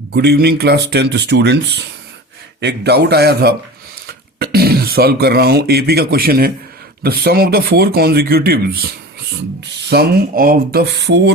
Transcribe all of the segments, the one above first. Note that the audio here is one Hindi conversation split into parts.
Good evening class 10th students. एक डाउट आया था, सॉल्व कर रहा हूं। एपी का क्वेश्चन है, the sum of the four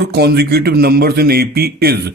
consecutive numbers in AP is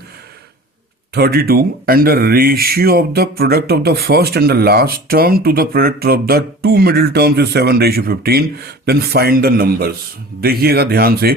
32 and the ratio of the product of the first and the last term to the product of the two middle terms is 7:15, then find the numbers। देखिएगा ध्यान से,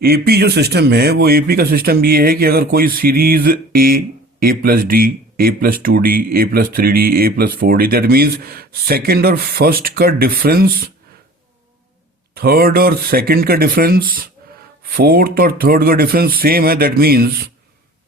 एपी जो सिस्टम है वो एपी का सिस्टम ये है कि अगर कोई series A plus D, A plus 2d, A plus 3d, A plus 4d, that means second और फर्स्ट का डिफरेंस, थर्ड और सेकेंड का डिफरेंस, फोर्थ और थर्ड का डिफरेंस सेम है, दैट मीन्स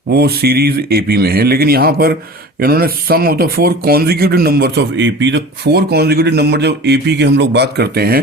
वो सीरीज एपी में है। लेकिन यहां पर इन्होंने sum of the four consecutive numbers of AP, तो फोर कॉन्जिक्यूटिव नंबर जब एपी की हम लोग बात करते हैं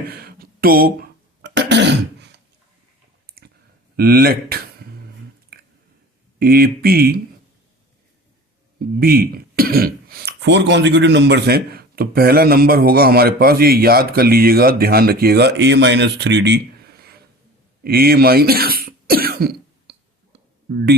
तो let AP B four consecutive numbers हैं, तो पहला नंबर होगा हमारे पास, ये याद कर लीजिएगा, ध्यान रखिएगा, a minus 3d, a minus d,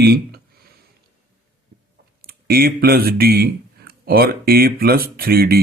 a plus D और a प्लस 3d।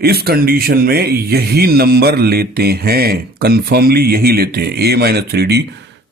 इस कंडीशन में यही नंबर लेते हैं, कंफर्मली यही लेते हैं, a minus 3d,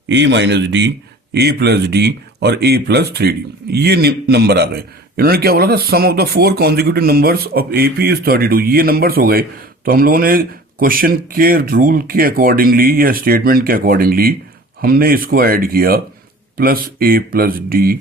a minus D, a plus D और a प्लस 3d। ये नंबर आ गए। इन्होंने क्या बोला था, sum of the four consecutive numbers of AP is 32। ये नंबर्स हो गए। तो हम लोगों ने क्वेश्चन के रूल के अकॉर्डिंगली या स्टेटमेंट के अकॉर्डिंगली हमने इसको ऐड किया, plus a plus d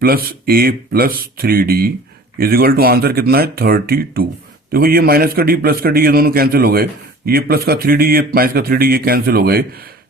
plus a plus 3d is equal to answer कितना है, 32। देखो ये माइनस का d प्लस का d ये दोनों कैंसिल हो गए, ये प्लस का 3d ये माइनस का 3d ये कैंसिल हो गए,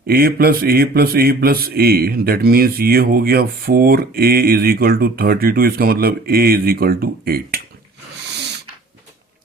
a plus a plus a plus a, that means ये हो गया 4a इज इक्वल टू 32। इसका मतलब a इज इक्वल टू 8।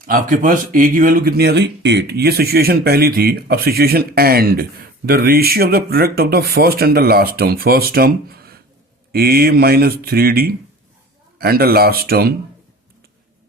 आपके पास a की वैल्यू कितनी आ गई, 8। ये सिचुएशन पहली थी। अब situation and, the ratio of the product of the first and the last term, first term a minus 3d and the last term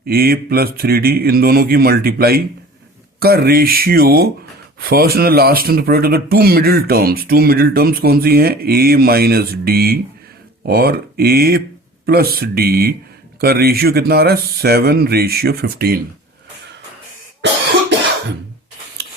a plus 3d, इन दोनों की मल्टीप्लाई का ratio, first and last term product of the two middle terms. Two middle terms कौन सी हैं, a माइनस डी और a प्लस डी का रेशियो कितना आ रहा है, 7:15।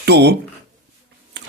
तो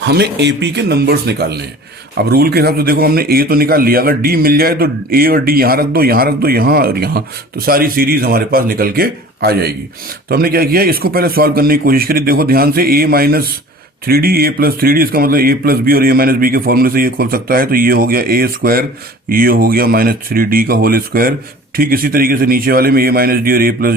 हमें एपी के नंबर्स निकालने हैं। अब रूल के हिसाब से देखो, हमने ए तो निकाल लिया, अगर डी मिल जाए तो ए और डी यहां रख दो, यहां रख दो, यहां और यहां, तो सारी सीरीज हमारे पास निकल के आ जाएगी। तो हमने क्या किया, इसको पहले सॉल्व करने की कोशिश करी। देखो ध्यान से, a minus 3d, a plus 3d, इसका मतलब a प्लस बी और a माइनस बी के फॉर्मूले से ये खोल सकता है। तो ये हो गया a स्क्वायर, ये हो गया माइनस 3d का होल स्क्वायर। ठीक इसी तरीके से नीचे वाले में a माइनस डी और a प्लस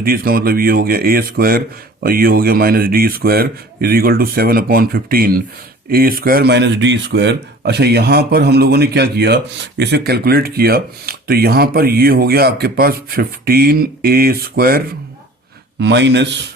डी, इसका मतलब ये हो गया a स्क्वायर और ये हो गया minus d square is equal to 7/15, a square minus d square. अच्छा, यहां पर हम लोगों ने क्या किया, इसे कैलकुलेट किया, तो यहां पर ये हो गया आपके पास 15a स्क्वायर माइनस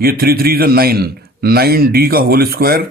ये 3 3 9d का होल स्क्वायर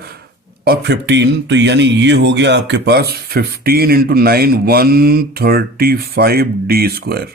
और 15, तो यानी ये हो गया आपके पास 15 into 9 135d square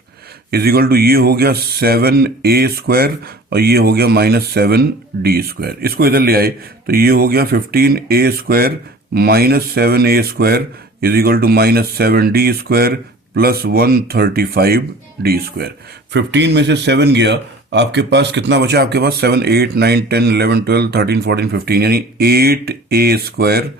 is equal to ये हो गया 7a स्क्वायर और ये हो गया माइनस 7d स्क्वायर। इसको इधर ले आए तो ये हो गया 15a square minus 7a square is equal to minus 7d square plus 135d square. 15 में से 7 गया, आपके पास कितना बचा, आपके पास 7 8 9 10 11 12 13 14 15, यानी 8a square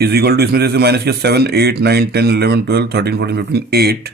is equal to, इसमें से माइनस किया 7 8 9 10 11 12 13 14 15 8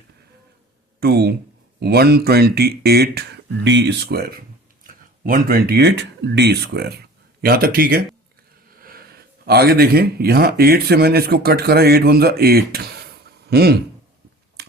to 128d square, 128d square. यहां तक ठीक है। आगे देखें, यहां 8 से मैंने इसको कट करा, 8 1 जा 8,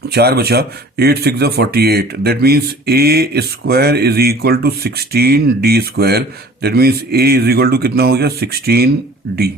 4 बचा, 8 6 जा 48, that means a square is equal to 16d square, that means a is equal to कितना हो गया, 16d।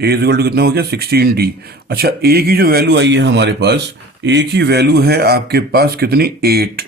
a is equal to कितना हो गया, 16d। अच्छा, a की जो वैल्यू आई है हमारे पास, a की वैल्यू है आपके पास कितनी, 8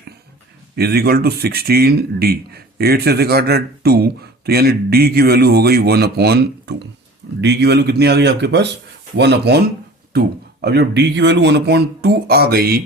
इज इक्वल टू 16d। 8 से काटा 2, तो यानी d की वैल्यू हो गई 1/2। d की वैल्यू कितनी आ गई आपके पास, 1/2। अब जब d की वैल्यू 1/2 आ गई,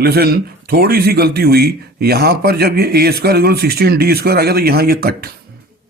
लिसन, थोड़ी सी गलती हुई यहां पर, जब ये a square equal 16d square आ गया तो यहां ये कट,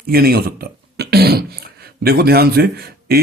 ये नहीं हो सकता। देखो ध्यान से, a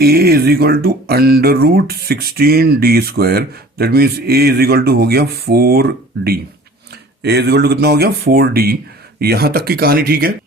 is equal to under root 16d², that means a is equal to हो गया 4d। a is equal to कितना हो गया 4d। यहां तक की कहानी ठीक है।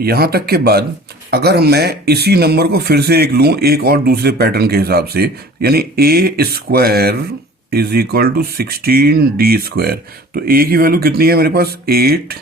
यहां तक के बाद अगर मैं इसी नंबर को फिर से एक लूं, एक और दूसरे पैटर्न के हिसाब से, यानी a² is equal to 16d², तो a की वैल्यू कितनी है मेरे पास 8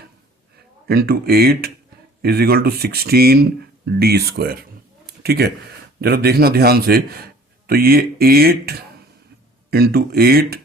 into 8 is equal to 16d²। ठीक है, जरा देखना ध्यान से, तो ये 8 into 8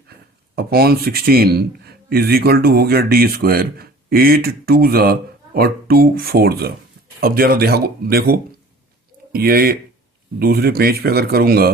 upon 16 is equal to हो गया d², 8 2 जा और 2 4 जा। अब जरा देखो ये दूसरे पेज पे अगर करूंगा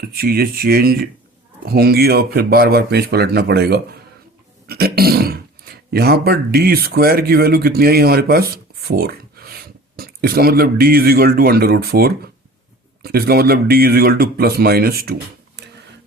तो चीजें चेंज होंगी और फिर बार बार पेज पलटना पड़ेगा। यहां पर d² की वैल्यू कितनी आई हमारे पास 4। इसका मतलब d is equal to under root 4। इसका मतलब d is equal to plus minus 2।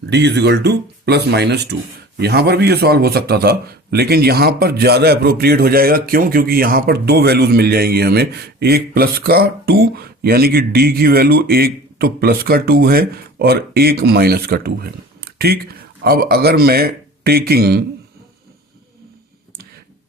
d is equal to plus minus 2। यहां पर भी ये सॉल्व हो सकता था, लेकिन यहां पर ज्यादा अप्रोप्रिएट हो जाएगा। क्यों? क्योंकि यहां पर दो वैल्यूज मिल जाएंगी हमें, एक प्लस का 2 यानी कि d की वैल्यू एक तो प्लस का 2 है और एक माइनस का 2 है। ठीक, अब अगर मैं taking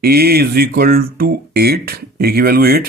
a is equal to 8, a की वैल्यू 8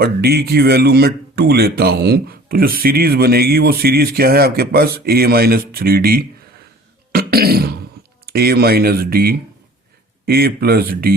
और d की वैल्यू मैं 2 लेता हूं, तो जो सीरीज बनेगी वो सीरीज क्या है आपके पास a minus 3d, a minus d, a plus d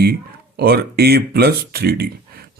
और a प्लस 3d।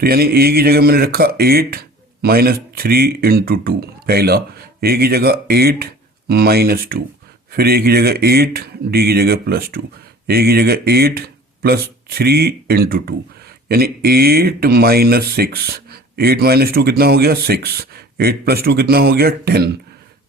तो यानी a की जगह मैंने रखा 8 माइनस 3 इंटू 2 पहला, a की जगह 8 माइनस 2, फिर a की जगह 8, d की जगह प्लस 2, a की जगह 8 प्लस 3 इंटू 2, यानी 8 माइनस 6, 8 माइनस 2 कितना हो गया 6, 8 प्लस 2 कितना हो गया 10,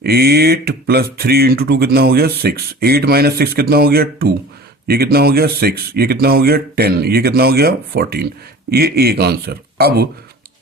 8 प्लस 3 इंटू 2 कितना हो गया 6, 8 माइनस 6 कितना हो गया 2, ये कितना हो गया 6, ये कितना हो गया 10, ये कितना हो गया 14। ये एक आंसर। अब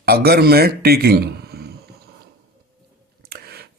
अगर मैं taking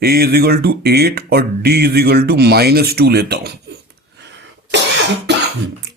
a is equal to 8 और d is equal to minus 2 लेता हूं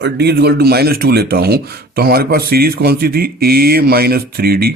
और d is equal to minus 2 लेता हूं, तो हमारे पास सीरीज कौन सी थी a minus 3d,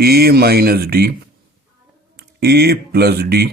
a minus d, a plus d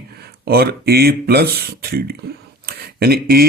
और a प्लस 3d। यानी a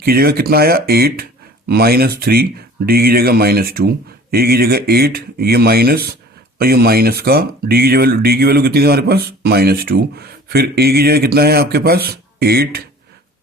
की जगह कितना आया 8 माइनस 3, d की जगह माइनस 2, a की जगह 8, ये माइनस और ये माइनस का d की वैल्यू कितनी थी हमारे पास माइनस 2, फिर a की जगह कितना है आपके पास 8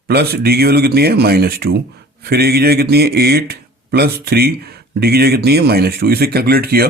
प्लस d की वैल्यू कितनी है माइनस 2, फिर a की जगह कितनी है 8 प्लस 3, d की जगह कितनी है माइनस 2। इसे कैलकुलेट किया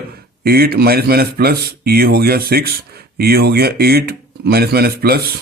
8 माइनस माइनस प्लस, ये हो गया 6, ये हो गया 8 माइनस माइनस प्लस,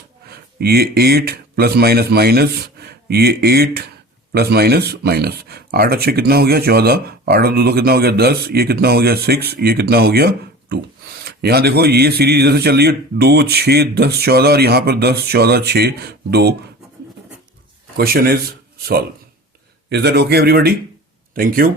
ये 8 प्लस माइनस माइनस, ये 8 प्लस माइनस माइनस, 8 अच्छे कितना हो गया 14, 8 और 2 कितना हो गया 10, ये कितना हो गया 6, ये कितना हो गया 2। यहां देखो ये सीरीज इधर से चल रही है 2 6 10 14 और यहां पर 10 14 6 2। Question is solve. Is that okay everybody? Thank you.